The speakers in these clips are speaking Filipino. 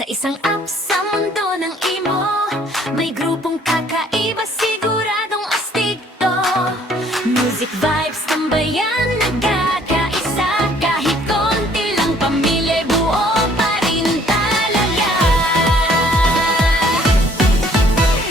Sa isang app sa mundo ng imo, may grupong kakaiba, siguradong astig to. Music vibes, tambayan, nagkakaisa. Kahit konti lang pamilya, buo pa rin talaga.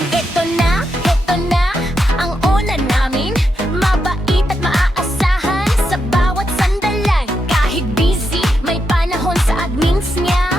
Ito na, ang una namin. Mabait at maaasahan sa bawat sandali. Kahit busy, may panahon sa admins niya.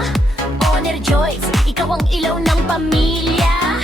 Joyce, ikaw ang ilaw ng pamilya.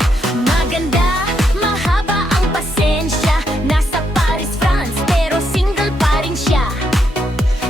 Maganda, mahaba ang pasensya. Nasa Paris, France, pero single pa rin siya.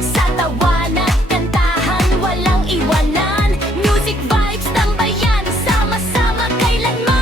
Sa tawanan at kantahan, walang iwanan. Music vibes, tambayan, sama-sama kailanman.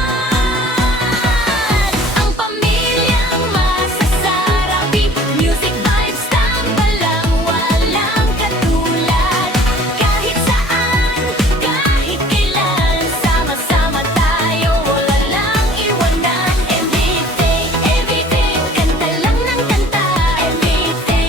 Ang pamilyang masasarapi. Music vibes, tambalang walang katulad. Kahit saan, kahit kailan, sama-sama tayo, wala lang iwanan. Everyday, kanta lang ng kanta. Everyday,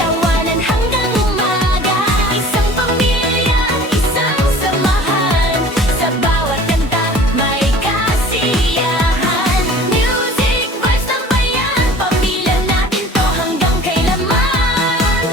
tawanan hanggang umaga. Isang pamilya, isang samahan. Sa bawat kanta, may kasiyahan. Music vibes, tambayan, pamilya natin to hanggang kailanman.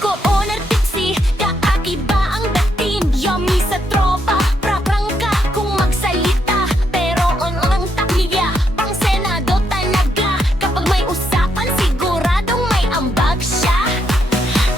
Koon at tipsy, kaakiba ang dating. Yummy sa tropa, praprangka kung magsalita. Pero ang takliya, pang senado talaga. Kapag may usapan, siguradong may ambag siya.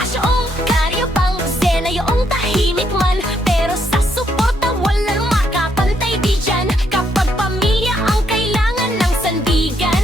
Asyong karyo pang sena, yoong tahimik man. Pero sa suporta, walang makapantay di dyan. Kapag pamilya ang kailangan ng sandigan,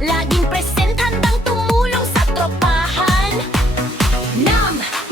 laging present, handang tumulong sa tropahan.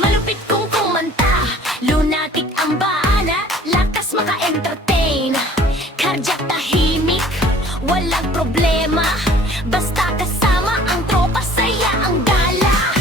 Malupit kong kumanta, lunatic ang banat, lakas maka-entertain. Cardiac tahimik, walang problema. Basta kasama ang tropa, saya ang gala.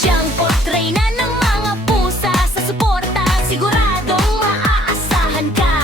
Diyang portray na ng mga pusa. Sa suporta, siguradong maaasahan ka.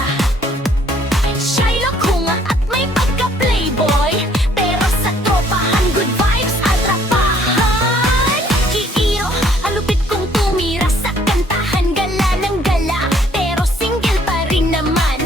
Shylock, hunga at may pagka-playboy. Pero sa tropahan, good vibes at rapahan. Kiiro, halupit kong tumira sa kantahan. Gala ng gala, pero single pa rin naman.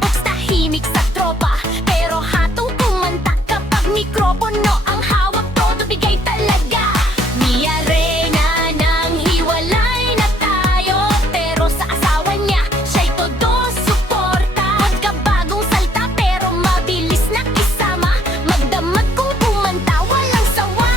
Box tahimik sa tropa, pero hatong kumanta. Kapag mikropono ang hawak, todo bigay talaga. Mia Reyna, nang hiwalay na tayo, pero sa asawa niya, siya'y todo suporta. Magkabagong salta, pero mabilis na isama. Magdamag kung kumanta, walang sawa.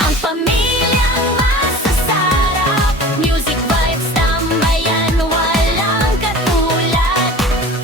Ang pamilyang masasarap. Music vibes, tambayan, walang katulad.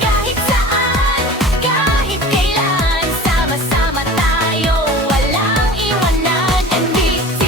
Kahit saan, kahit kailan, sama-sama tayo, walang iwanan. MBT,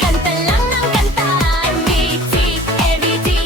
kanta lang ng kanta. MBT,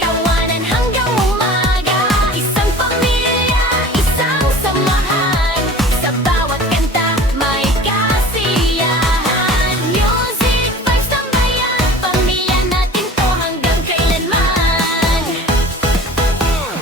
tawanan hanggang umaga. Isang pamilya, isang samahan. Sa bawat kanta, may kasiyahan. Music vibes, tambayan, pamilya natin to hanggang kailanman.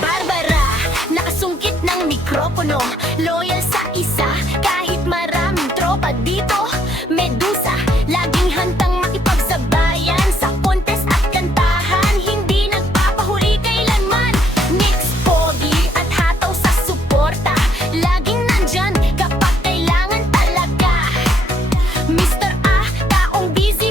Barbara, nakasungkit ng mikropono. Loyal